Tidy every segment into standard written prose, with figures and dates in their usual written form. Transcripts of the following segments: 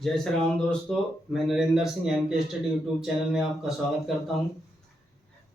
जय श्री राम दोस्तों, मैं नरेंद्र सिंह एम के स्टडी यूट्यूब चैनल में आपका स्वागत करता हूं।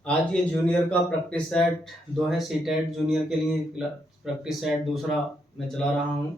आज ये जूनियर का प्रैक्टिस सेट 2 है। सीटेट जूनियर के लिए प्रैक्टिस सेट दूसरा मैं चला रहा हूं,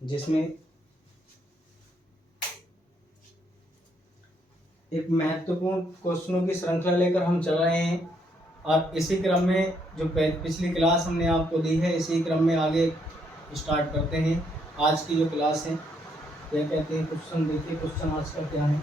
जिसमें एक महत्वपूर्ण क्वेश्चनों की श्रृंखला लेकर हम चल रहे हैं। और इसी क्रम में जो पिछली क्लास हमने आपको दी है, इसी क्रम में आगे स्टार्ट करते हैं। आज की जो क्लास है क्या कहते हैं, क्वेश्चन देखिए। क्वेश्चन आज का क्या है,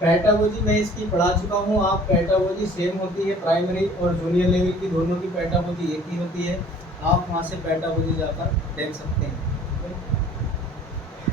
पैटागोजी मैं इसकी पढ़ा चुका हूँ। आप पैटागोजी सेम होती है, प्राइमरी और जूनियर लेवल की दोनों की पैटागोजी एक ही होती है। आप वहाँ से पैटागोजी जाकर देख सकते हैं।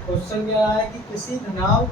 क्वेश्चन क्या है कि किसी घनाभ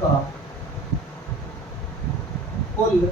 का कुल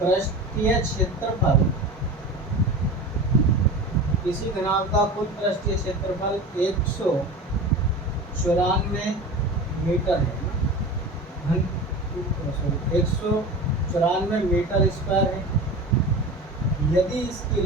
पृष्ठीय क्षेत्रफल, किसी घनाभ का कुल पृष्ठीय क्षेत्रफल 194 मीटर है, 194 मीटर स्क्वायर है। यदि इसकी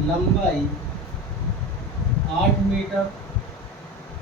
लंबाई 8 मीटर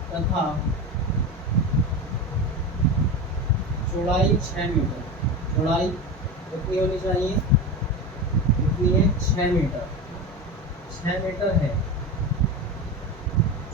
तथा चौड़ाई 6 मीटर, चौड़ाई कितनी होनी चाहिए, कितनी है 6 मीटर, 6 मीटर है,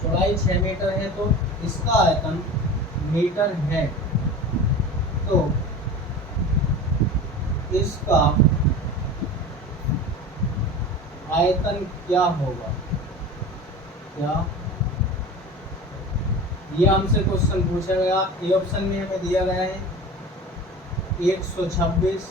चौड़ाई 6 मीटर है, तो इसका आयतन मीटर है। तो इसका आयतन क्या होगा, क्या ये हमसे क्वेश्चन पूछा गया। ए ऑप्शन में हमें दिया गया है 126,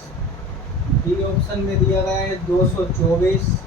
बी ऑप्शन में दिया गया है 224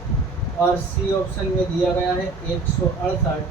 और सी ऑप्शन में दिया गया है 168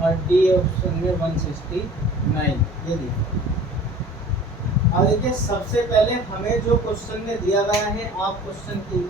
और डी ऑप्शन में 169। ये देखिए। अब देखिए, सबसे पहले हमें जो क्वेश्चन में दिया गया है, आप क्वेश्चन की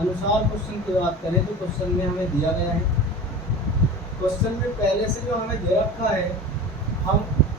अनुसार क्वेश्चन की बात करें तो क्वेश्चन में हमें दिया गया है, क्वेश्चन में पहले से जो हमें दे रखा है, हम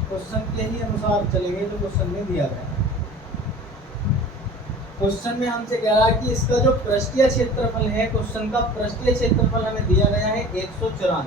क्वेश्चन के ही अनुसार चलेंगे जो क्वेश्चन में दिया गया है। क्वेश्चन में हमसे कह रहा है कि इसका जो पृष्ठीय क्षेत्रफल है, क्वेश्चन का पृष्ठीय क्षेत्रफल हमें दिया गया है 194,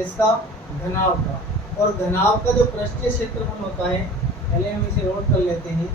इसका घनाभ का। और घनाभ का जो पृष्ठीय क्षेत्रफल होता है, पहले हम इसे नोट कर लेते हैं।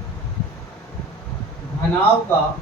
घनाभ का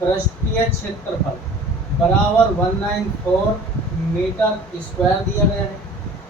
पृष्ठीय क्षेत्रफल बराबर 194 मीटर स्क्वायर दिया गया है।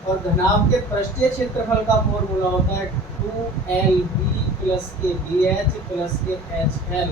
और घनाभ के पृष्ठीय क्षेत्रफल का फॉर्मूला होता है 2LB प्लस के BH प्लस के HL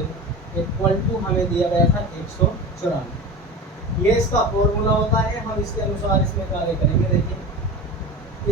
इक्वल टू हमें दिया गया था 194। ये इसका फॉर्मूला होता है, हम इसके अनुसार इसमें कार्य करेंगे। देखिए,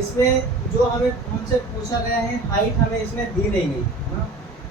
इसमें जो हमें हमसे पूछा गया है, हाइट हमें इसमें दी नहीं गई,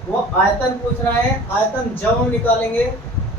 वो आयतन पूछ रहा है। आयतन जब हम निकालेंगे,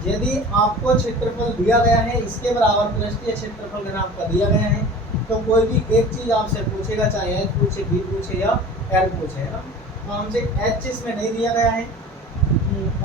यदि आपको क्षेत्रफल दिया गया है इसके बराबर पृष्ठीय क्षेत्रफल घनाभ का दिया गया है, तो कोई भी एक चीज आपसे पूछेगा, चाहे H पूछे, B पूछे या L पूछे, है ना। तो हमसे H इसमें नहीं दिया गया है,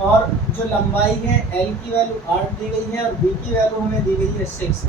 और जो लंबाई है L की वैल्यू 8 दी गई है और B की वैल्यू हमें दी गई है 6।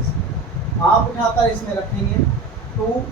आप उठाकर इसमें रखेंगे तो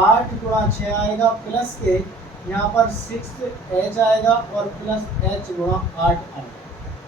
8 गुणा 6 आएगा, प्लस के यहाँ पर 6H आएगा और प्लस H गुणा 8 आएगा,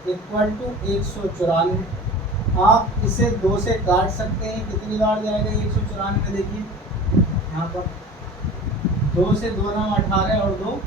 इक्वल टू 194। आप इसे 2 से काट सकते हैं, कितनी बार जाएगा 194। देखिए यहाँ पर 2 से 2 नाम 18 और 2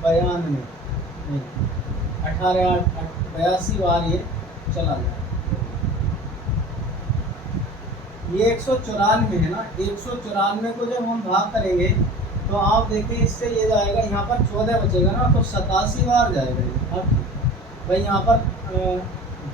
92, 18 82 बार ये चला जाए। ये 194 है ना, 194 को जब हम भाग करेंगे तो आप देखें, इससे ये जाएगा, यहाँ पर 14 बचेगा ना, तो 87 बार जाएगा। अब भाई यहाँ पर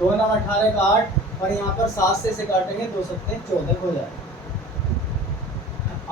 2 नाम 18 का 8 और यहाँ पर 7 से इसे काटेंगे, 2 सत्ते 14 हो जाएगा।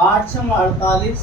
8 छम 48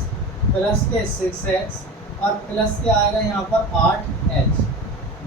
प्लस के 6X और प्लस के आएगा यहाँ पर 8H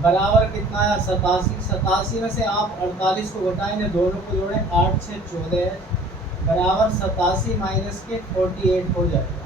बराबर कितना है 87। 87 में से आप 48 को घटाएंगे, दोनों को जोड़ें, 8 से 14H बराबर 87 माइनस के 48 हो जाएगा।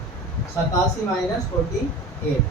87 माइनस 48।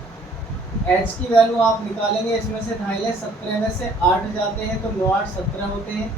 H की वैल्यू आप निकालेंगे, इसमें से 2.5 17 में से 8 जाते हैं तो 9 8 17 होते हैं।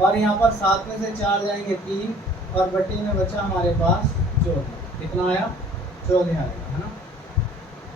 और यहाँ पर 7 में से 4 जाएंगे 3 और बटे में बचा हमारे पास 14। कितना आया? 14 आएगा, है ना।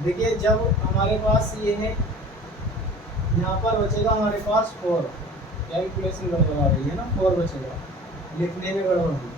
देखिए जब हमारे पास ये है, यहाँ पर बचेगा हमारे पास 4, कैलकुलेशन गड़बड़ आ रही है ना, 4 बचेगा, लिखने में गड़बड़ हुई।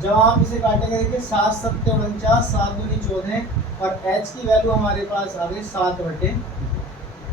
जब आप इसे काटेंगे देखिए 7 सत्ते 49, 7 दूनी 14 और h की वैल्यू हमारे पास आ गई 7 बटे,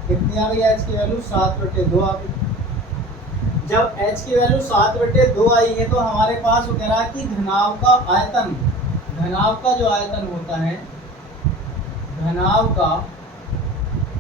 कितनी आ गई h की वैल्यू? 7 बटे 2 आ गई। जब h की वैल्यू 7 बटे 2 आई है तो हमारे पास वो कह रहा है कि घनाभ का आयतन, घनाभ का जो आयतन होता है, घनाभ का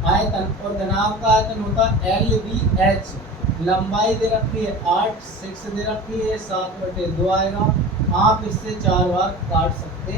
आयतन, और घनाभ का आयतन होता है LVH। लंबाई दे रखी है 8, 6 दे रखी है 7 बटे 2 आएगा। आप इससे 4 बार काट सकते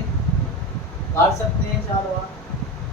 हैं 4 बार।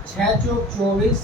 6 चौक 24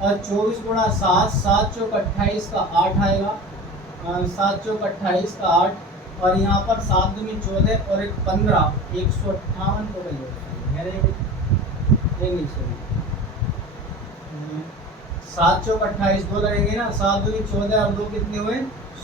और 24 गुणा 7, 7 चौक 28 का 8 आएगा, 7 चौक 28 का 8 और यहाँ पर 7 दूनी 14 और एक 15, 158 को कहिए 7 चौक 28 2 लगेंगे ना, 7 दूनी 14 और 2 कितने हुए?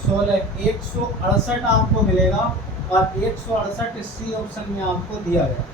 16, 168 आपको मिलेगा और 168 सी ऑप्शन में आपको दिया गया।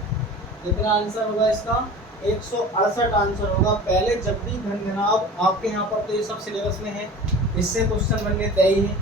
कितना आंसर होगा इसका? 168 आंसर होगा। पहले जब भी घनघनाभ आपके यहाँ पर, तो ये सब सिलेबस में है, इससे क्वेश्चन बनने तय ही है।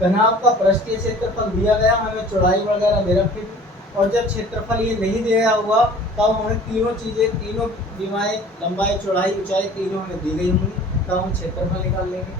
घनाभ का पृष्ठीय क्षेत्रफल दिया गया, हमें चौड़ाई वगैरह दे रखी थी, और जब क्षेत्रफल ये नहीं दिया हुआ तब हमें तीनों चीज़ें, तीनों विमाएँ, लंबाई चौड़ाई ऊंचाई तीनों हमें दी गई होंगी, तब हम क्षेत्रफल निकाल लेंगे।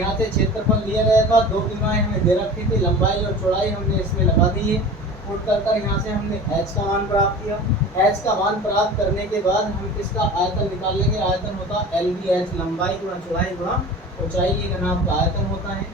यहाँ से क्षेत्रफल दिया गया था, 2 विमाएँ हमें दे रखी थी, लंबाई और चौड़ाई हमने इसमें लगा दी है। पुट कर यहाँ से हमने h का मान प्राप्त किया। h का मान प्राप्त करने के बाद हम किसका आयतन निकाल लेंगे? आयतन होता LVH, लंबाई गुणा चौड़ाई गुणा ऊंचाई, ये घनाभ का आयतन होता है।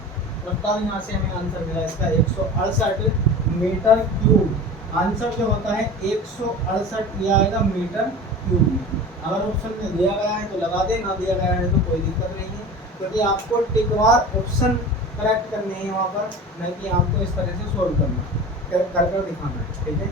और तब यहाँ से हमें आंसर मिला इसका 168 मीटर क्यूब। आंसर जो होता है 168 ये आएगा मीटर क्यूब में। अगर ऑप्शन में दिया गया है तो लगा दे, ना दिया गया है तो कोई दिक्कत नहीं है, क्योंकि आपको टिकवार ऑप्शन करेक्ट करने हैं वहाँ पर, नहीं कि आपको इस तरह से सोल्व करना कर दिखाना है। ठीक है,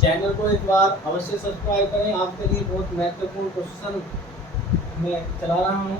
चैनल को एक बार अवश्य सब्सक्राइब करें, आपके लिए बहुत महत्वपूर्ण क्वेश्चन मैं चला रहा हूँ।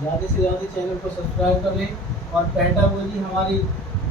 ज़्यादा से ज़्यादा चैनल को सब्सक्राइब कर लें। और पेडागोजी हमारी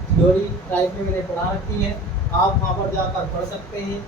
थ्योरी टाइप में मैंने पढ़ा रखी है, आप वहाँ पर जाकर पढ़ सकते हैं,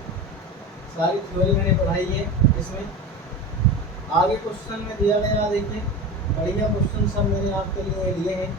सारी थ्योरी मैंने पढ़ाई है इसमें। आगे क्वेश्चन में दिया गया, देखिए बढ़िया क्वेश्चन सब मैंने आपके लिए लिए हैं,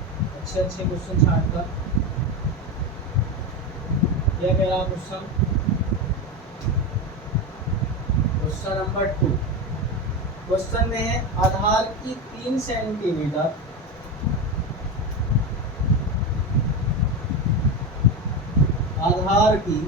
अच्छे अच्छे क्वेश्चन छाट कर। क्या कह रहा क्वेश्चन? Question number 2। क्वेश्चन में है आधार की 3 सेंटीमीटर आधार की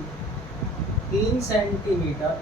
3 सेंटीमीटर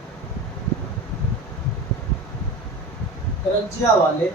त्रिज्या वाले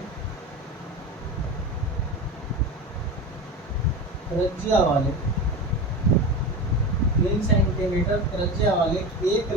3 सेंटीमीटर त्रिज्या वाले एक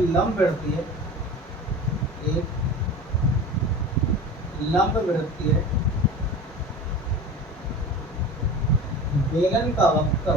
लंबवृत्तीय बेलन का वक्र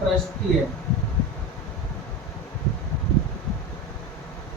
पृष्ठीय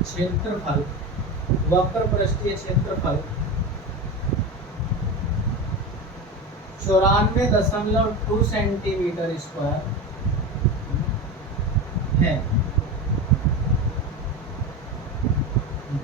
क्षेत्रफल 94.2 सेंटीमीटर स्क्वायर है।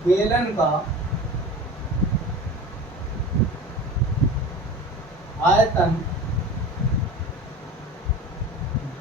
बेलन का आयतन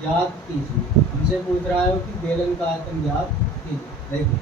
ज्ञात कीजिए। हमसे पूछ रहा है कि बेलन का आयतन ज्ञात कीजिए। देखिए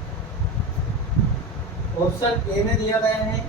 ऑप्शन ए में दिया गया है,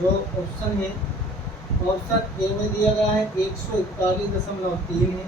जो ऑप्शन है ऑप्शन ए में दिया गया है 141.3 है,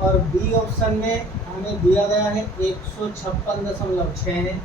और बी ऑप्शन में हमें दिया गया है 156.6 है,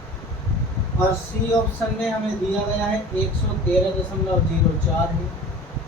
और सी ऑप्शन में हमें दिया गया है 113.04 है,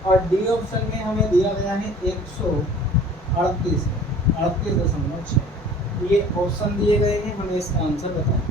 और डी ऑप्शन में हमें दिया गया है 138.6। ये ऑप्शन दिए गए हैं, हमें इसका आंसर बताएं।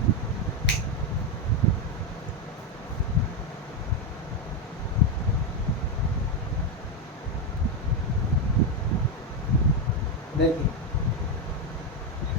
देखिए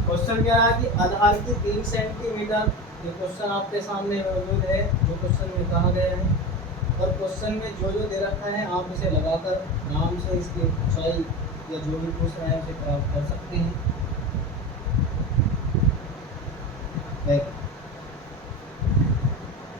क्वेश्चन कह रहा है कि आधार की 3 सेंटीमीटर, ये क्वेश्चन आपके सामने मौजूद है जो क्वेश्चन में कहा गया है, और क्वेश्चन में जो जो दे रखा है आप इसे लगाकर आराम से इसकी ऊंचाई या जो भी पूछ रहे हैं उसे प्राप्त कर सकते हैं।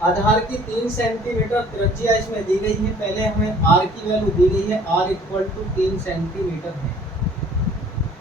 आधार की 3 सेंटीमीटर त्रिज्या इसमें दी गई है। पहले हमें आर की वैल्यू दी गई है, आर इक्वल टू 3 सेंटीमीटर है।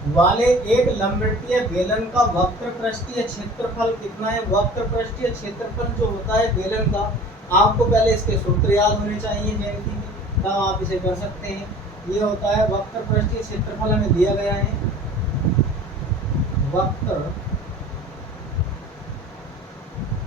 वाले एक लंबवृत्तीय बेलन का वक्र पृष्ठीय क्षेत्रफल कितना है? वक्र पृष्ठीय क्षेत्रफल जो होता है बेलन का, आपको पहले इसके सूत्र याद होने चाहिए ज्यामिति में, तब आप इसे कर सकते हैं। ये होता है वक्र पृष्ठीय क्षेत्रफल, हमें दिया गया है वक्र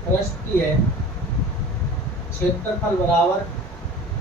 पृष्ठीय क्षेत्रफल बराबर,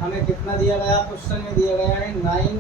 हमें कितना दिया गया? क्वेश्चन में दिया गया है 9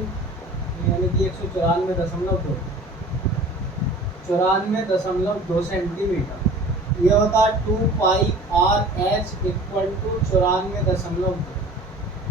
यानी कि 194.2 सेंटीमीटर। ये होता है 2 पाई आर एच इक्वल टू 94.2।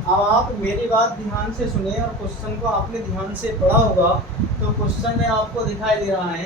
अब आप मेरी बात ध्यान से सुने और क्वेश्चन को आपने ध्यान से पढ़ा होगा, तो क्वेश्चन में आपको दिखाई दे रहा है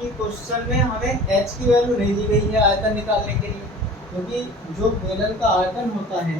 कि क्वेश्चन में हमें एच की वैल्यू नहीं दी गई है आयतन निकालने के लिए, क्योंकि जो बेलन का आयतन होता है,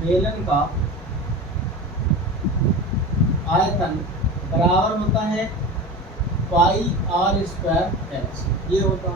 बेलन का आयतन बराबर होता है पाई आर स्क्वायर एच। ये होता,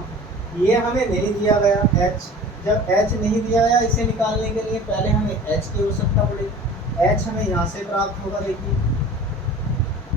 ये हमें नहीं दिया गया एच। जब एच नहीं दिया गया, इसे निकालने के लिए पहले हमें एच की आवश्यकता पड़ेगी। एच हमें यहाँ से प्राप्त होगा। देखिए,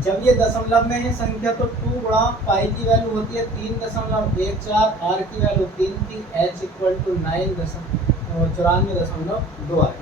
जब ये दशमलव में है संख्या तो 2 गुणा पाई की वैल्यू होती है 3.14, आर की वैल्यू 3 थी, एच इक्वल टू 94.2 आए।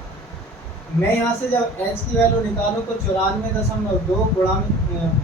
मैं यहाँ से जब h की वैल्यू निकालूँ तो 94.2 गुणा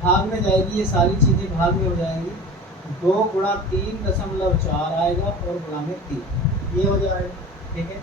भाग में जाएगी, ये सारी चीज़ें भाग में हो जाएंगी। 2 गुणा 3.4 आएगा और गुणा में 3, ये हो जाएगा। ठीक है,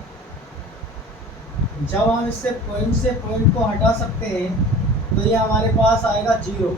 जब हम इससे पॉइंट को हटा सकते हैं तो ये हमारे पास आएगा 0।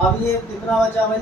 अब ये कितना बचा भाई?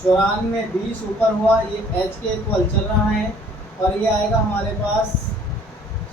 94, 20 ऊपर हुआ, ये h के इक्वल चल रहा है, और ये आएगा हमारे पास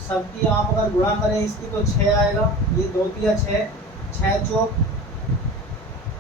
सबकी, आप अगर गुणा करें इसकी तो 6 आएगा। ये 2 तिया 6, 6 चौक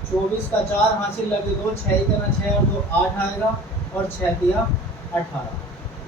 24 का 4 हासिल लगे 2, 6 ही करना 6 और 2 8 आएगा, और 6 तिया 18,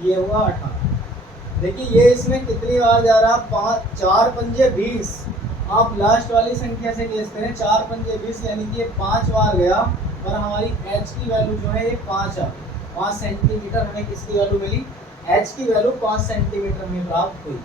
ये हुआ 18। देखिए ये इसमें कितनी बार जा रहा? 5, 4 पंजे 20। आप लास्ट वाली संख्या से गेस करें, 4 पंजे 20 यानी कि ये 5 बार गया, और हमारी h की वैल्यू जो है ये 5 सेंटीमीटर हमें किसकी वैल्यू मिली? h की वैल्यू 5 सेंटीमीटर में प्राप्त हुई।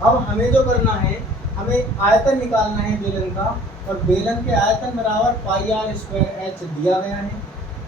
अब हमें जो करना है, हमें आयतन निकालना है बेलन का, और बेलन के आयतन बराबर पाई आर स्क्वायर एच दिया गया है।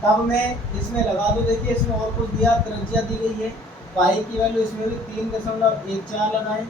तब मैं इसमें लगा दूँ। देखिए इसमें और कुछ दिया, त्रिज्या दी गई है, पाई की वैल्यू इसमें भी 3.14 लगाएं,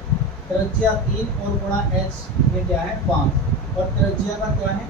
त्रिज्या 3 और गुणा एच में क्या है 5, और त्रिज्या का क्या है?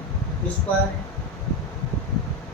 स्क्वायर है।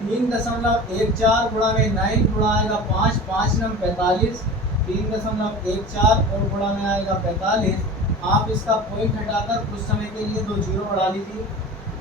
3.14 गुणा में 9 गुणा आएगा 5, 5 नम 45, 3.14 और गुणा में आएगा 45। आप इसका पॉइंट हटाकर कुछ समय के लिए 2 जीरो बढ़ा लीजिए।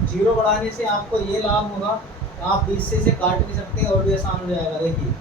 जीरो बढ़ाने से आपको ये लाभ होगा, आप 20 से इसे काट भी सकते हैं और भी आसान हो जाएगा। देखिए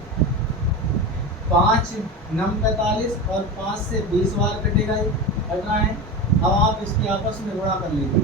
5 नम 45 और 5 से 20 बार कटेगा, ये कटना है। अब आप इसके आपस में गुणा कर लीजिए।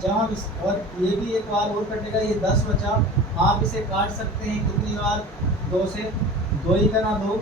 जब हम इस, और ये भी एक बार और कटेगा, ये 10 बचा। आप इसे काट सकते हैं कितनी बार? 2 से, 2 ही करना 2,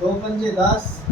2 पंजे 10,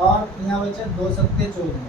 और यहाँ बचा 2 सत्ते 14,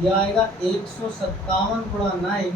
यह आएगा 157 गुणा 9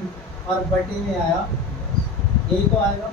और बटे में आया, यही तो आएगा।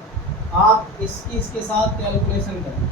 आप इसके साथ कैलकुलेशन करें,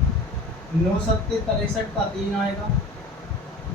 9 सत्ते 63 का 3 आएगा,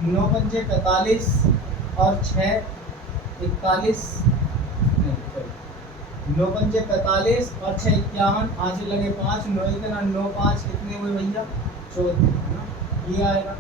9 पंजे 45 और 6 41, 9 पंजे 45 और 6 51, हासिल लगे 5, 9 इतना 9 5 कितने हुए भैया? 14, ये आएगा।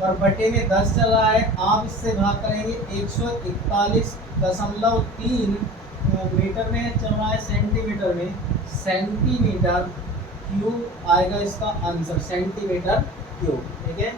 और बटे में 10 चल रहा है, आप इससे भाग करेंगे 141.3 मीटर में चल रहा है, सेंटीमीटर में, सेंटीमीटर क्यूब आएगा इसका आंसर, सेंटीमीटर क्यूब। ठीक है,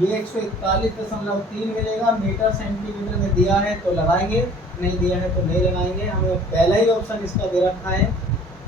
ये 141.3 मिलेगा। मीटर सेंटीमीटर में दिया है तो लगाएंगे, नहीं दिया है तो नहीं लगाएंगे। हमें पहला ही ऑप्शन इसका दे रखा है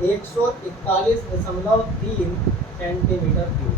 141.3 सेंटीमीटर क्यूब।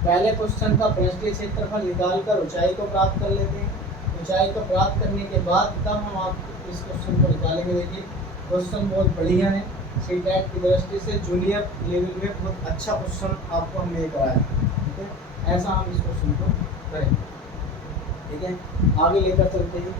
पहले क्वेश्चन का पृष्ठीय क्षेत्रफल निकालकर ऊंचाई को प्राप्त कर लेते हैं। ऊंचाई को प्राप्त करने के बाद तब हम आपको इस क्वेश्चन को निकालेंगे। देखिए क्वेश्चन बहुत बढ़िया है। सीटेट की दृष्टि से जूनियर लेवल में बहुत अच्छा क्वेश्चन आपको हमने कराया, ठीक है। ऐसा हम इस क्वेश्चन को करें, ठीक है। आगे लेकर चलते हैं।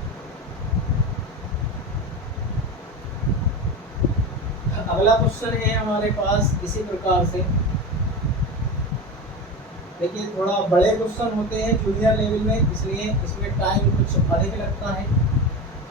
अगला क्वेश्चन है हमारे पास इसी प्रकार से, देखिए थोड़ा बड़े क्वेश्चन होते हैं जूनियर लेवल में, इसलिए इसमें टाइम कुछ अधिक लगता है।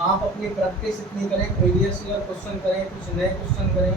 आप अपनी प्रैक्टिस इतनी करें, प्रीवियस ईयर क्वेश्चन करें, कुछ नए क्वेश्चन करें,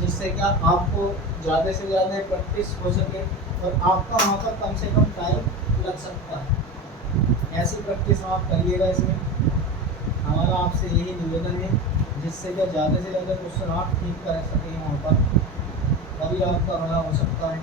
जिससे क्या आपको ज़्यादा से ज़्यादा प्रैक्टिस हो सके और आपका वहाँ पर कम से कम टाइम लग सकता है। ऐसी प्रैक्टिस आप करिएगा इसमें, हमारा आपसे यही निवेदन है, जिससे क्या ज़्यादा से ज़्यादा क्वेश्चन आप ठीक कर सकें वहाँ पर, तभी आपका बड़ा हो सकता है।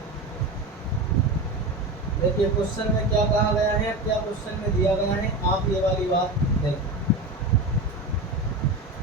देखिए क्वेश्चन में क्या कहा गया है, क्या क्वेश्चन में दिया गया है, आप ये वाली बात देखें।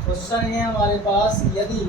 क्वेश्चन है हमारे पास, यदि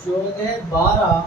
14, 12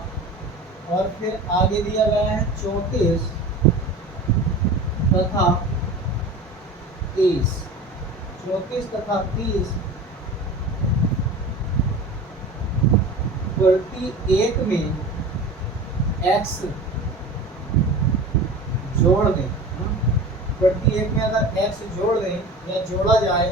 और फिर आगे दिया गया है 34 तथा 30, 34 तथा 30 प्रति एक में x जोड़ दें, प्रति एक में अगर x जोड़ दें या जोड़ा जाए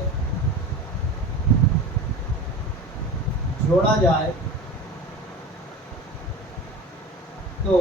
तो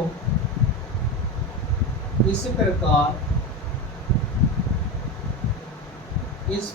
इस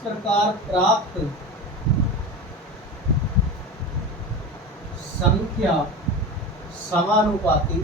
प्रकार प्राप्त संख्या समानुपाती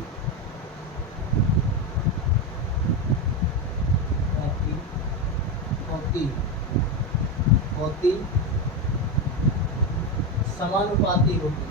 समानुपाती होती।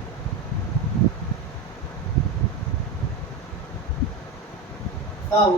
तब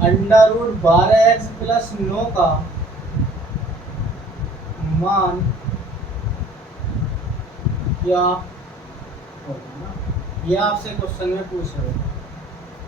√12x + 9 का मान क्या होगा ना, ये आपसे क्वेश्चन में पूछ रहे हैं।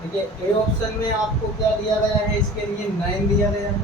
देखिए ए ऑप्शन में आपको क्या दिया गया है, इसके लिए 9 दिया गया है,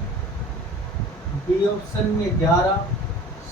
बी ऑप्शन में 11,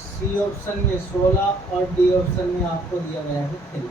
सी ऑप्शन में 16 और डी ऑप्शन में आपको दिया गया है 3।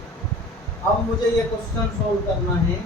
अब मुझे ये क्वेश्चन सोल्व करना है,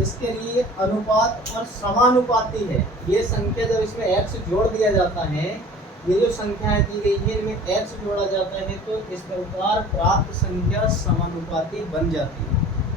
इसके लिए अनुपात और समानुपाती है। ये संख्या जब इसमें x जोड़ दिया जाता है, ये जो संख्या दी गई है इनमें x जोड़ा जाता है, तो इस प्रकार प्राप्त संख्या समानुपाती बन जाती है।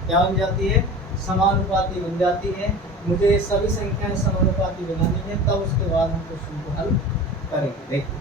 क्या बन जाती है? समानुपाती बन जाती है। मुझे ये सभी संख्याएं समानुपाती बनानी है, तब उसके बाद हम क्वेश्चन को हल करेंगे। देखिए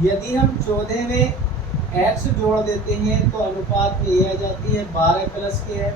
यदि हम 14 में x जोड़ देते हैं तो अनुपात में ये आ जाती है 12 + के x,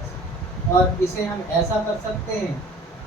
और इसे हम ऐसा कर सकते हैं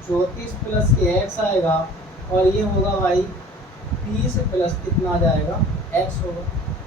34 + के x आएगा, और ये होगा भाई 30 प्लस कितना आ जाएगा x होगा।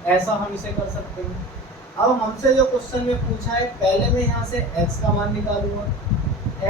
ऐसा हम इसे कर सकते हैं। अब हमसे जो क्वेश्चन में पूछा है, पहले मैं यहाँ से x का मान निकालूंगा,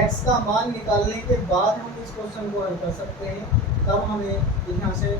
x का मान निकालने के बाद हम इस क्वेश्चन को हल कर सकते हैं। तब हमें यहाँ से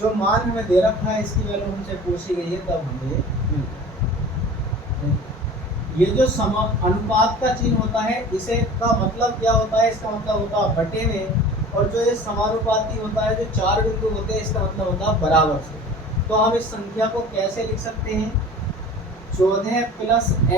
जो मान हमें दे रखा है, इसकी वैल्यू हमसे पूछी गई है, तब हमें ये जो अनुपात का चिन्ह होता है, इसे का मतलब क्या होता है? इसका मतलब होता है बटे में, और जो ये समानुपाती होता है, जो 4 बिंदु होते हैं, इसका मतलब होता है बराबर से। तो हम इस संख्या को कैसे लिख सकते हैं? 14 +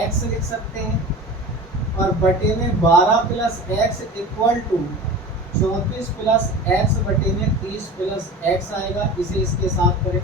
x लिख सकते हैं, और बटे में 12 + x = 34 + x बटे में 30 + x आएगा। इसे इसके साथ करें,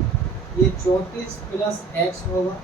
ये 34 + x होगा,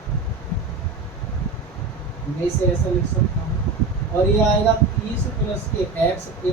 मैं इसे ऐसा लिख सकता हूँ, और ये आएगा 30 + के x =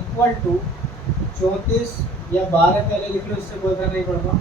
34 या 12 पहले लिख लो, इससे कोई फर्क नहीं पड़ता,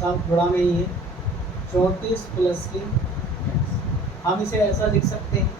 सब गुणा में ही है। 34 + के x, हम इसे ऐसा लिख सकते हैं।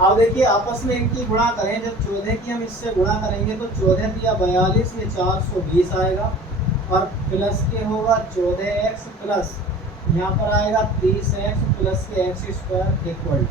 अब देखिए आपस में इनकी गुणा करें, जब 14 की हम इससे गुणा करेंगे तो 14 × 42 ये 420 आएगा, और प्लस के होगा 14x प्लस यहाँ पर आएगा 30x + के x² इक्वल।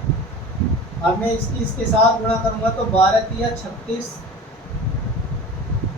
अब मैं इसके साथ गुणा करूंगा तो 12 × 3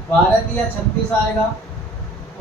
= 36 आएगा,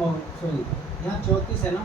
और सॉरी यहाँ 34 है ना,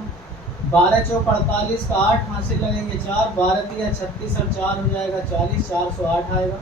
12 × 4 = 48 का 8 हासिल लगेंगे 4, 12 × 3 = 36 और 4 हो जाएगा 40, 408 आएगा।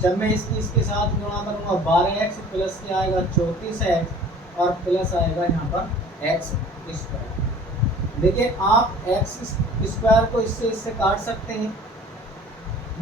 जब मैं इसके साथ गुणा करूँगा 12x प्लस क्या आएगा 34x, और प्लस आएगा यहाँ पर x²। देखिए आप एक्स स्क्वायर को इससे काट सकते हैं।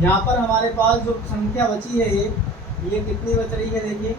यहाँ पर हमारे पास जो संख्या बची है ये कितनी बच रही है, देखिए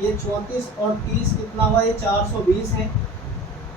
ये 34 और 30 कितना हुआ, ये 420 है।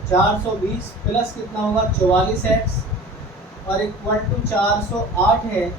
420 प्लस कितना होगा 44x और इक्वल टू 408 है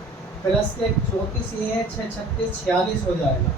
प्लस के 34 ये है 6 36 46 हो जाएगा।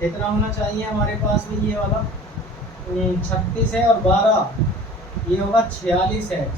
कितना होना चाहिए हमारे पास में ये वाला 36 है और 12 ये होगा 46x।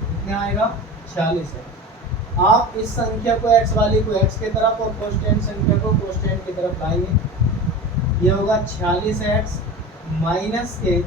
कितना आएगा 46 है। आप इस संख्या को x वाली को x की तरफ और कोष्टेंट संख्या को कोष्टेंट की तरफ लाएंगे। ये होगा 46x माइनस के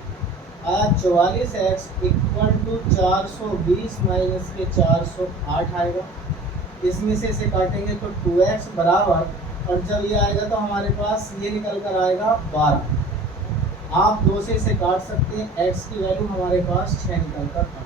44x इक्वल टू 420 माइनस के 408 आएगा। इसमें से इसे काटेंगे तो 2x बराबर, और जब ये आएगा तो हमारे पास ये निकल कर आएगा 12। आप 2 से इसे काट सकते हैं, x की वैल्यू हमारे पास 6 निकल कर आएगा।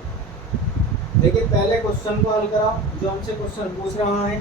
देखिए पहले क्वेश्चन को हल करा जो हमसे क्वेश्चन पूछ रहा है।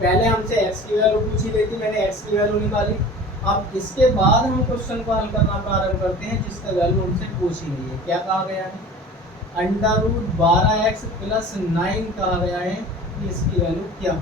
पहले हमसे x की वैल्यू पूछी गई थी, मैंने x की वैल्यू निकाली। अब इसके बाद हम क्वेश्चन को हल करना प्रारंभ करते हैं जिसका वैल्यू हमसे पूछी गई है। क्या कहा गया है, अंडर रूट 12x प्लस 9 कहा गया है कि इसकी वैल्यू क्या हो।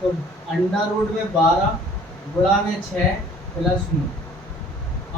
तो अंडर रूट में 12 गुणा में 6 प्लस 9,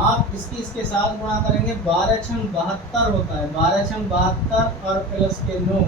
आप इसके साथ गुणा करेंगे। 12 छंग 72 होता है, 12 छंग 72 और प्लस के 9,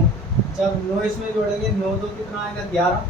जब 9 इसमें जोड़ेंगे 9 2 कितना आएगा 11,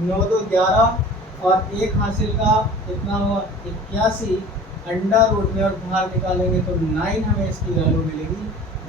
9 2 11 और एक हासिल का कितना हुआ 81 अंडर रूट में, और बाहर निकालेंगे तो 9 हमें इसकी वैल्यू मिलेगी।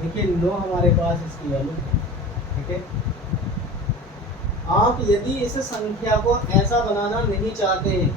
देखिए 9 हमारे पास इसकी वैल्यू है। ठीक है, आप यदि इस संख्या को ऐसा बनाना नहीं चाहते हैं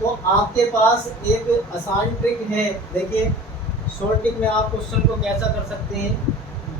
तो आपके पास एक आसान ट्रिक है। देखिए शॉर्ट ट्रिक में आप क्वेश्चन को कैसा कर सकते हैं,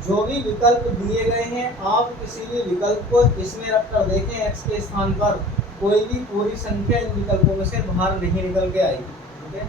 जो भी विकल्प दिए गए हैं आप किसी भी विकल्प को इसमें रखकर देखें, x के स्थान पर कोई भी पूरी संख्या इन विकल्पों में से बाहर नहीं निकल के आएगी। ठीक है,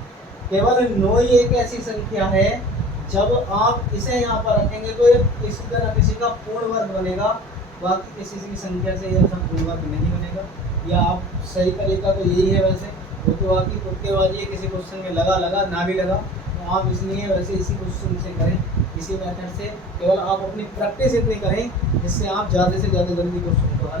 केवल 9 ही एक ऐसी संख्या है जब आप इसे यहाँ पर रखेंगे तो ये किसी तरह किसी का पूर्ण वर्ग बनेगा, बाकी किसी की संख्या से यह पूर्ण वर्ग नहीं बनेगा। या आप सही तरीका तो यही है वैसे, तो बाकी तुक्केबाजी किसी क्वेश्चन में लगा ना भी लगा, तो आप इसलिए वैसे इसी क्वेश्चन से करें, इसी मेथड से। केवल आप अपनी प्रैक्टिस इतनी करें जिससे आप ज़्यादा से ज़्यादा जल्दी क्वेश्चन को हल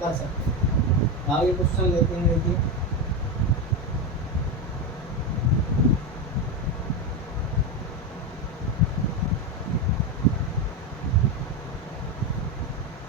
कर सकते हैं। आगे क्वेश्चन लेते हैं। देखिए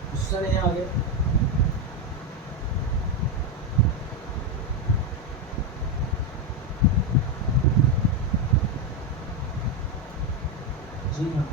क्वेश्चन है आगे, जी हाँ,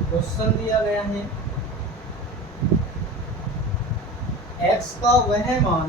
क्वेश्चन दिया गया है x का वह मान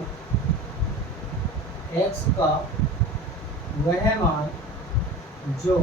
जो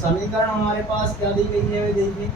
समीकरण हमारे पास क्या दी गई है, देखिए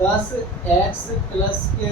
10x प्लस के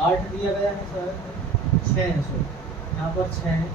8 दिया गया है, सर 6 है, सॉरी यहाँ पर 6 है,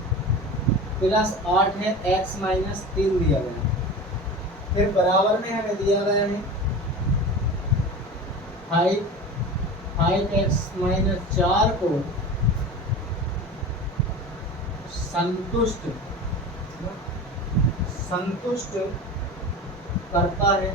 प्लस 8 है, x माइनस 3 दिया गया है। फिर बराबर में हमें दिया गया है 5x माइनस 4 को संतुष्ट करता है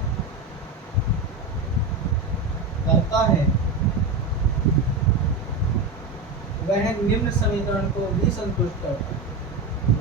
वह निम्न समीकरण को भी संतुष्ट करता है,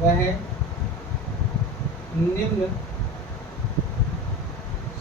वह निम्न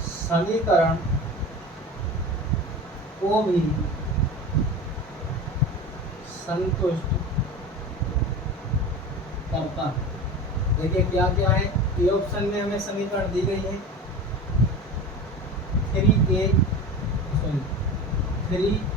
समीकरण को भी संतुष्ट करता है। देखिए क्या क्या है, ए ऑप्शन में हमें समीकरण दी गई है 3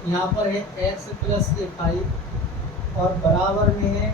यहाँ पर है x प्लस के 5 और बराबर में है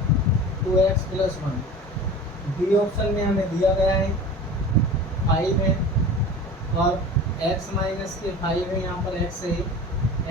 2x प्लस 1। बी ऑप्शन में हमें दिया गया है 5 है और x माइनस के 5 है, यहाँ पर x है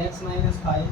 x माइनस 5।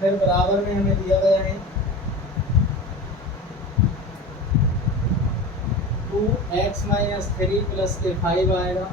फिर बराबर में हमें दिया गया है एक्स माइनस 3 प्लस के 5 आएगा।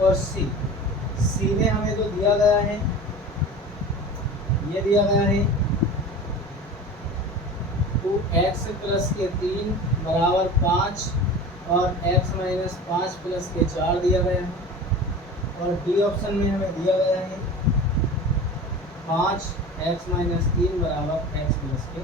और सी में हमें जो दिया गया है, ये दिया गया है 2x प्लस के 3 बराबर 5 और x माइनस 5 प्लस के 4 दिया गया है। और डी ऑप्शन में हमें दिया गया है 5x माइनस 3 बराबर x प्लस के,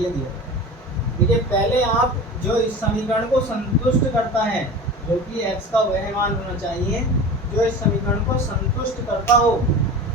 ये दिया गया है। देखिए पहले आप जो इस समीकरण को संतुष्ट करता है, जो कि x का वह मान होना चाहिए जो इस समीकरण को संतुष्ट करता हो,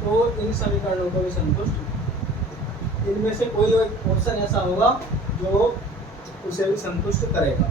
तो इन समीकरणों को भी संतुष्ट, इनमें से कोई एक ऑप्शन ऐसा होगा जो उसे भी संतुष्ट करेगा।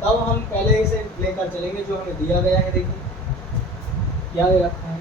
तब हम पहले इसे लेकर चलेंगे जो हमें दिया गया है। देखिए क्या दे रखा है,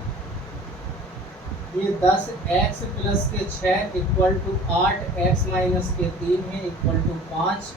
ये 10x प्लस के 6 इक्वल टू 8x माइनस के 3 है इक्वल टू 5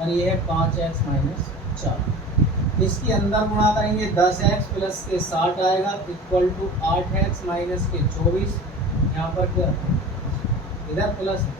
और ये है 5x माइनस 4। इसके अंदर गुणा करेंगे 10x प्लस के 60 आएगा इक्वल टू 8x माइनस के 24। यहाँ पर क्या इधर प्लस है,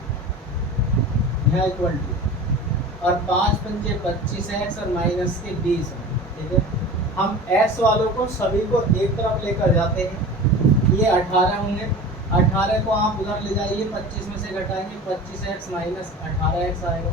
यहाँ इक्वल टू, और 5 पंजे 25x और माइनस के 20 है। ठीक है, हम x वालों को सभी को एक तरफ लेकर जाते हैं, ये 18 होंगे, 18 को आप उधर ले जाइए, 25 में से घटाएंगे 25x माइनस 18x आएगा।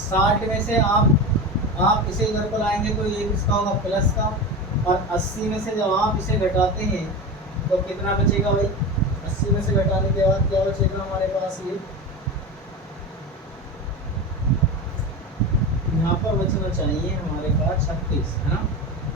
60 में से आप इसे इधर को लाएंगे तो ये किसका होगा, प्लस का। और 80 में से जब आप इसे घटाते हैं तो कितना बचेगा भाई, 80 में से घटाने के बाद क्या बचेगा हमारे पास, ये यहाँ पर बचना चाहिए हमारे पास 36 है ना,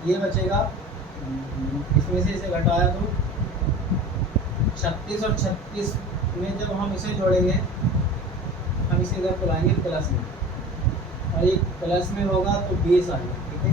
ये बचेगा। इसमें से इसे घटाया तो 36 और 36 में जब हम इसे जोड़ेंगे, हम इसे इधर को लाएंगे प्लस में, और ये प्लस में होगा तो 20 आएगा। ठीक है,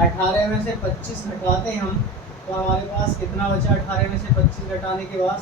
18 में से 25 घटाते हैं हम तो हमारे पास कितना बचा, 18 में से 25 घटाने के बाद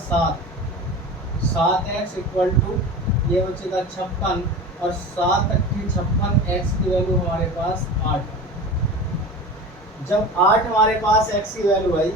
7x इक्वल टू ये बचेगा 56 और 7 अट्ठी 56, x की वैल्यू हमारे पास 8। जब 8 हमारे पास x की वैल्यू आई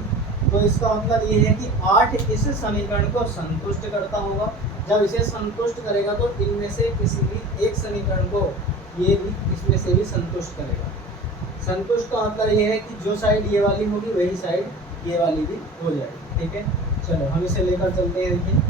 तो इसका मतलब ये है कि 8 इस समीकरण को संतुष्ट करता होगा। जब इसे संतुष्ट करेगा तो इनमें से किसी भी एक समीकरण को ये भी इसमें से भी संतुष्ट करेगा। संतुष्ट का मतलब ये है कि जो साइड ये वाली होगी वही साइड ये वाली भी हो जाएगी। ठीक है, चलो हम इसे लेकर चलते हैं। देखिए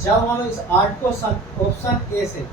जब हम इस 8 को ऑप्शन ए से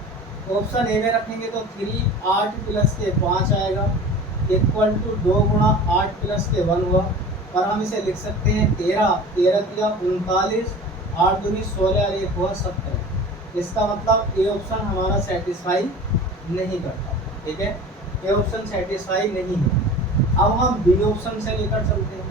ऑप्शन ए में रखेंगे तो 3 8 प्लस के 5 आएगा इक्वल टू 2 गुणा 8 प्लस के 1 हुआ। और हम इसे लिख सकते हैं 13 किया 39, 8 दूनी 16 और 1 हुआ 17। इसका मतलब ए ऑप्शन हमारा सेटिस्फाई नहीं करता। ठीक है, ए ऑप्शन सेटिस्फाई नहीं है। अब हम बी ऑप्शन से लेकर चलते हैं।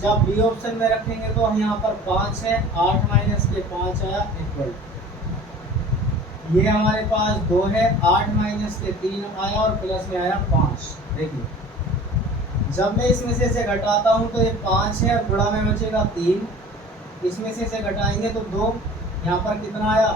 जब बी ऑप्शन में रखेंगे तो यहाँ पर 5 है, 8 माइनस के 5 आया इक्वल, ये हमारे पास 2 है, 8 माइनस के 3 आया और प्लस में आया 5। देखिए जब मैं इसमें से इसे घटाता हूँ तो ये 5 है और गुणा में बचेगा 3, इसमें से इसे घटाएंगे तो 2, यहाँ पर कितना आया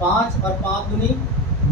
5 और 5 दूनी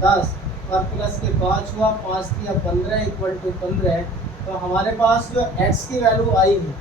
10 और प्लस के 5 हुआ, 5 किया 15 इक्वल टू 15। तो हमारे पास जो x की वैल्यू आई है,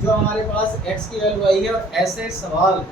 जो हमारे पास x की वैल्यू आई है, और ऐसे सवाल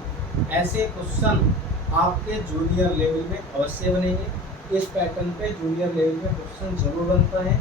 ऐसे क्वेश्चन आपके जूनियर लेवल में अवश्य बनेंगे। इस पैटर्न पे जूनियर लेवल में क्वेश्चन जरूर बनता है।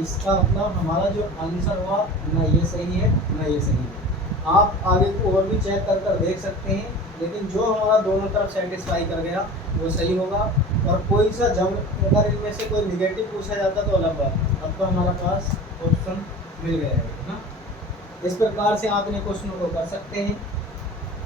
इसका मतलब हमारा जो आंसर हुआ ना ये सही है ना ये सही है। आप आगे को और भी चेक कर कर देख सकते हैं, लेकिन जो हमारा दोनों तरफ सेटिस्फाई कर गया वो सही होगा। और कोई सा जब अगर इनमें से कोई निगेटिव पूछा जाता तो अलग बात, अब तो हमारा पास ऑप्शन मिल गया है ना। इस प्रकार से आप इन क्वेश्चनों को कर सकते हैं।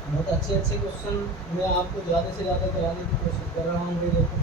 बहुत अच्छे अच्छे क्वेश्चन मैं आपको ज़्यादा से ज़्यादा कराने की कोशिश कर रहा हूँ वीडियो को।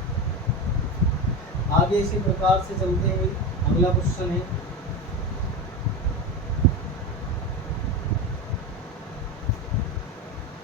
आगे इसी प्रकार से चलते हैं। अगला क्वेश्चन है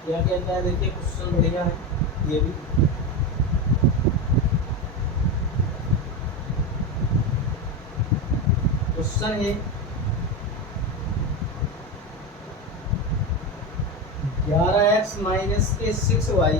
क्या कहता है, देखिए क्वेश्चन बढ़िया है ये भी। क्वेश्चन है 11x माइनस के 6y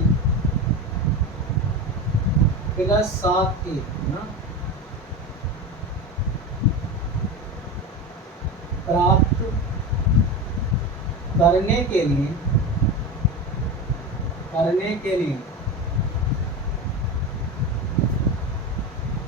प्लस 7a ना प्राप्त करने के लिए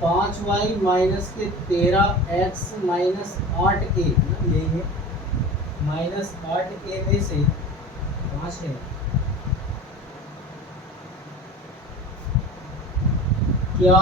5y माइनस के 13x माइनस 8a, यही है, माइनस 8a में से 5 है, क्या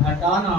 घटाना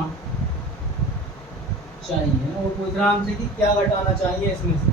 चाहिए। वो पूछ रहा हमसे कि क्या घटाना चाहिए इसमें से।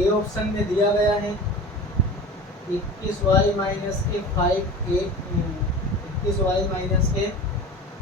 ए ऑप्शन में दिया गया है 21y माइनस के 5a, 21y माइनस के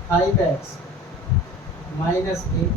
5x माइनस a,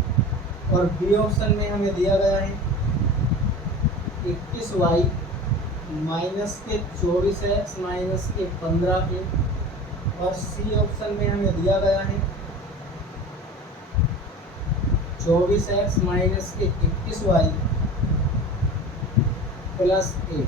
और बी ऑप्शन में हमें दिया गया है 21y माइनस के 24x माइनस के 15a, और सी ऑप्शन में हमें दिया गया है 24x माइनस के 21y प्लस a,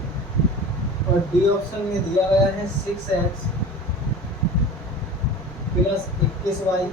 और डी ऑप्शन में दिया गया है 6x प्लस 21y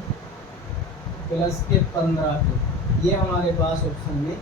प्लस के 15a। ये हमारे पास ऑप्शन में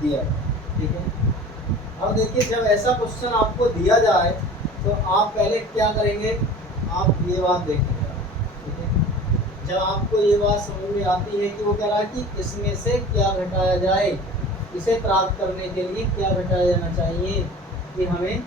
दिया है, ठीक है। अब देखिए, जब ऐसा क्वेश्चन आपको दिया जाए तो आप पहले क्या करेंगे, आप ये बात देखेंगे, ठीक है। जब आपको ये बात समझ में आती है कि वो कह रहा है कि इसमें से क्या घटाया जाए, इसे प्राप्त करने के लिए क्या घटाया जाना चाहिए, कि हमें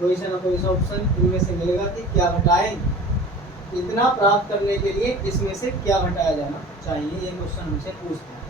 कोई सा ना कोई सा ऑप्शन इनमें से मिलेगा कि क्या घटाएं, इतना प्राप्त करने के लिए इसमें से क्या घटाया जाना चाहिए, ये क्वेश्चन हमसे पूछता है।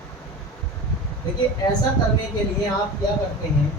देखिए, ऐसा करने के लिए आप क्या करते हैं,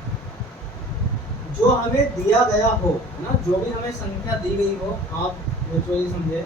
जो हमें दिया गया हो ना, जो भी हमें संख्या दी गई हो, आप वर्चुअली समझे,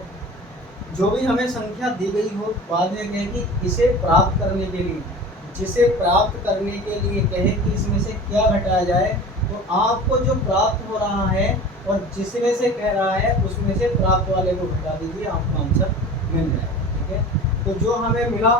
जो भी हमें संख्या दी गई हो, बाद में कहें कि इसे प्राप्त करने के लिए, जिसे प्राप्त करने के लिए कहें कि इसमें से क्या घटाया जाए, तो आपको जो प्राप्त हो रहा है और जिसमें से कह रहा है उसमें से प्राप्त वाले को घटा दीजिए, आपको आंसर मिल जाएगा, ठीक है। तो जो हमें मिला,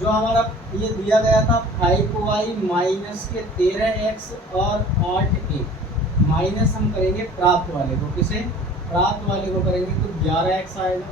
जो हमारा ये दिया गया था 5y माइनस के 13x और 8a, माइनस हम करेंगे प्राप्त वाले को, किसे, प्राप्त वाले को करेंगे तो 11x आएगा,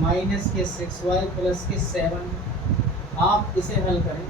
माइनस के 6y प्लस के 7, आप इसे हल करें,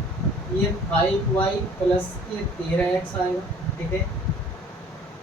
ये 5y प्लस के 13x आएगा, ठीक है।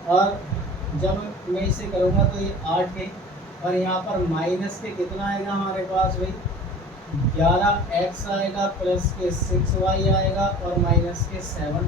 और जब मैं इसे करूँगा तो ये 8 है, और यहाँ पर माइनस के कितना आएगा हमारे पास भाई, 11x आएगा प्लस के 6y आएगा और माइनस के 7।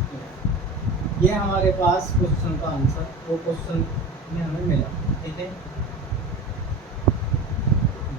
ये हमारे पास क्वेश्चन का आंसर, वो क्वेश्चन में हमें मिला, ठीक है।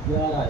11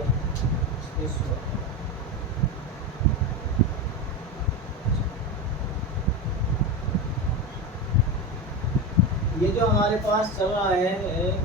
ये जो हमारे पास चल रहा है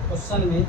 क्वेश्चन में,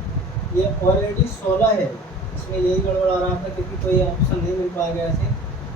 ये ऑलरेडी 16 है, इसमें यही गड़बड़ आ रहा था क्योंकि कोई ऑप्शन नहीं मिल पाएगा ऐसे।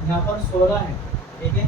यहाँ पर 16 है, ठीक है,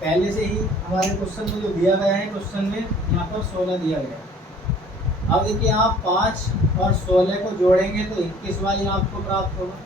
पहले से ही हमारे क्वेश्चन में जो दिया गया है, क्वेश्चन में यहाँ पर 16 दिया गया है। अब देखिए, आप 5 और 16 को जोड़ेंगे तो 21y आपको प्राप्त होगा,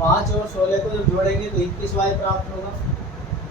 5 और 16 को जब जोड़ेंगे तो 21y प्राप्त होगा।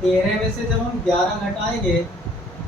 13 में से जब हम 11 घटाएंगे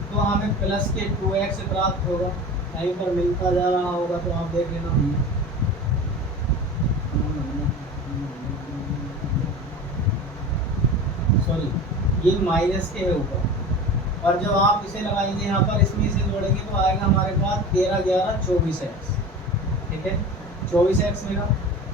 तो हमें प्लस के 2x प्राप्त होगा, कहीं पर मिलता जा रहा होगा तो आप देख लेना। सॉरी, ये माइनस के है ऊपर, और जब आप इसे लगाएंगे यहाँ पर, इसमें इसे जोड़ेंगे तो आएगा हमारे पास 13 11 24x, ठीक है, 24x मिला,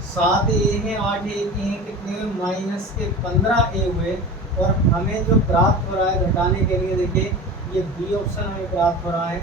7 ए हैं, 8 ए के हैं, कितने हुए, माइनस के 15 ए हुए। और हमें जो प्राप्त हो रहा है घटाने के लिए, देखिए ये बी ऑप्शन हमें प्राप्त हो रहा है।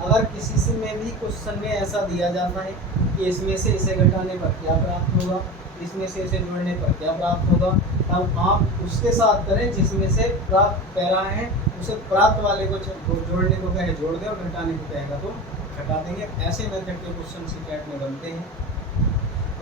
अगर किसी से में भी क्वेश्चन में ऐसा दिया जाता है कि इसमें से इसे घटाने पर क्या प्राप्त होगा, इसमें से इसे जोड़ने पर क्या प्राप्त होगा, तब आप उसके साथ करें जिसमें से प्राप्त कह रहा है, उसे प्राप्त वाले को जोड़ने को कहे जोड़ दें और घटाने को कहेगा तो घटा देंगे। ऐसे मेथड के क्वेश्चन सीटेट में बनते हैं,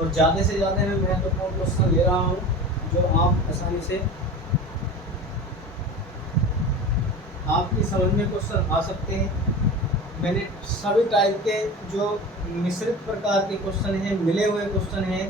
और ज़्यादा से ज़्यादा मैं महत्वपूर्ण क्वेश्चन ले रहा हूँ जो आप आसानी से आपकी समझ में क्वेश्चन आ सकते हैं। मैंने सभी टाइप के जो मिश्रित प्रकार के क्वेश्चन हैं, मिले हुए क्वेश्चन हैं,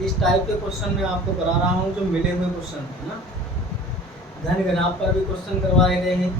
इस टाइप के क्वेश्चन मैं आपको करा रहा हूँ जो मिले हुए क्वेश्चन है ना। धन घनाभ पर भी क्वेश्चन करवाए गए हैं,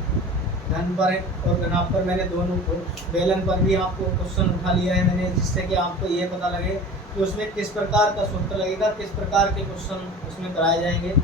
धन पर और घनाभ पर मैंने दोनों, बेलन पर भी आपको क्वेश्चन उठा लिया है मैंने, जिससे कि आपको ये पता लगे कि उसमें किस प्रकार का सूत्र लगेगा, किस प्रकार के क्वेश्चन उसमें कराए जाएंगे।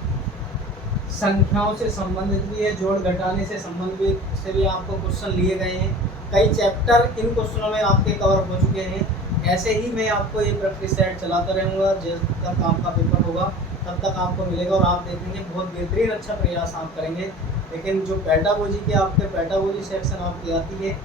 संख्याओं से संबंधित भी है, जोड़ घटाने से संबंधित से भी आपको क्वेश्चन लिए गए हैं, कई चैप्टर इन क्वेश्चनों में आपके कवर हो चुके हैं। ऐसे ही मैं आपको ये प्रैक्टिस सेट चलाता रहूँगा, जब तक आपका पेपर होगा तब तक आपको मिलेगा और आप देखेंगे बहुत बेहतरीन अच्छा प्रयास आप करेंगे। लेकिन जो पेडागोजी के आपके पेडागोजी सेक्शन आपकी आती है,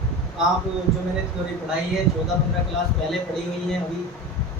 आप जो मैंने थ्योरी पढ़ाई है 14-15 क्लास पहले पढ़ी हुई है, अभी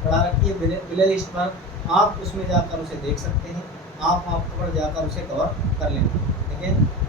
पढ़ा रखी है प्ले लिस्ट पर, आप उसमें जाकर उसे देख सकते हैं, आप पर जाकर उसे कवर कर लेंगे, ठीक है।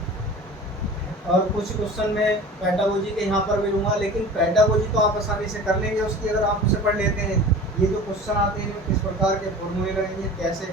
और कुछ क्वेश्चन मैं पेडागोजी के यहाँ पर भी लूँगा, लेकिन पेडागोजी तो आप आसानी से कर लेंगे उसकी, अगर आप उसे पढ़ लेते हैं। ये जो क्वेश्चन आते हैं किस प्रकार के फॉर्मूले लगेंगे, कैसे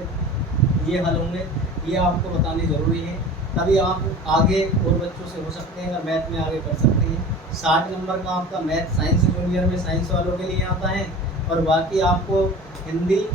ये हल होंगे, ये आपको बताने ज़रूरी है, तभी आप आगे और बच्चों से हो सकते हैं, अगर मैथ में आगे कर सकते हैं। 60 नंबर का आपका मैथ साइंस जूनियर में साइंस वालों के लिए आता है, और बाकी आपको हिंदी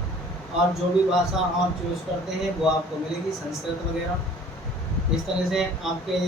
और जो भी भाषा आप चूज़ करते हैं वो आपको मिलेगी, संस्कृत वगैरह। इस तरह से आपके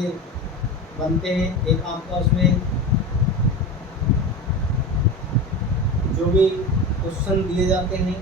बनते हैं। एक आपका उसमें जो भी क्वेश्चन दिए जाते हैं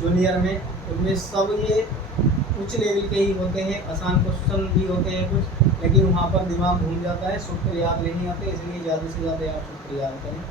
जूनियर में, उनमें सब ये उच्च लेवल के ही होते हैं, आसान क्वेश्चन भी होते हैं कुछ, लेकिन वहाँ पर दिमाग घूम जाता है, सूत्र याद नहीं आते, इसलिए ज़्यादा से ज़्यादा आप सूत्र याद करें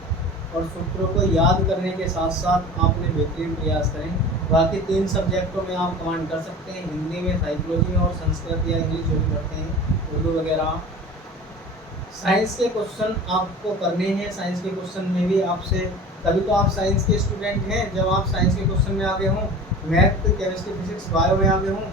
और सूत्रों को याद करने के साथ साथ आपने बेहतरीन प्रयास करें। बाकी 3 सब्जेक्टों में आप कमांड कर सकते हैं, हिंदी में, साइकोलॉजी में और संस्कृत या इंग्लिश जो भी पढ़ते हैं, उर्दू वगैरह। साइंस के क्वेश्चन आपको करने हैं, साइंस के क्वेश्चन में भी आपसे, तभी तो आप साइंस के स्टूडेंट हैं, जब आप साइंस के क्वेश्चन में आगे हों, मैथ, केमिस्ट्री, फिजिक्स, बायो में आगे हों,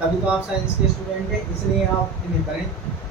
तभी तो आप साइंस के स्टूडेंट हैं, इसलिए आप इन्हें करें।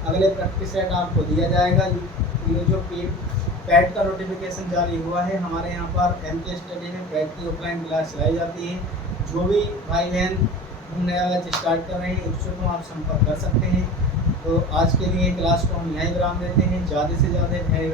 अगले प्रैक्टिस सेट आपको दिया जाएगा। ये जो पैड का नोटिफिकेशन जारी हुआ है, हमारे यहाँ पर MK स्टडी में पैड की ऑफलाइन क्लास चलाई जाती है। जो भी भाई बहन नया बैच स्टार्ट कर रहे हैं, इच्छुक हो, आप संपर्क कर सकते हैं। तो आज के लिए क्लास को हम यहीं विराम देते हैं। ज़्यादा से ज़्यादा भाई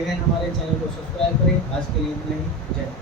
बहन हमारे चैनल को सब्सक्राइब करें। आज के लिए इतना ही, जय हिंद।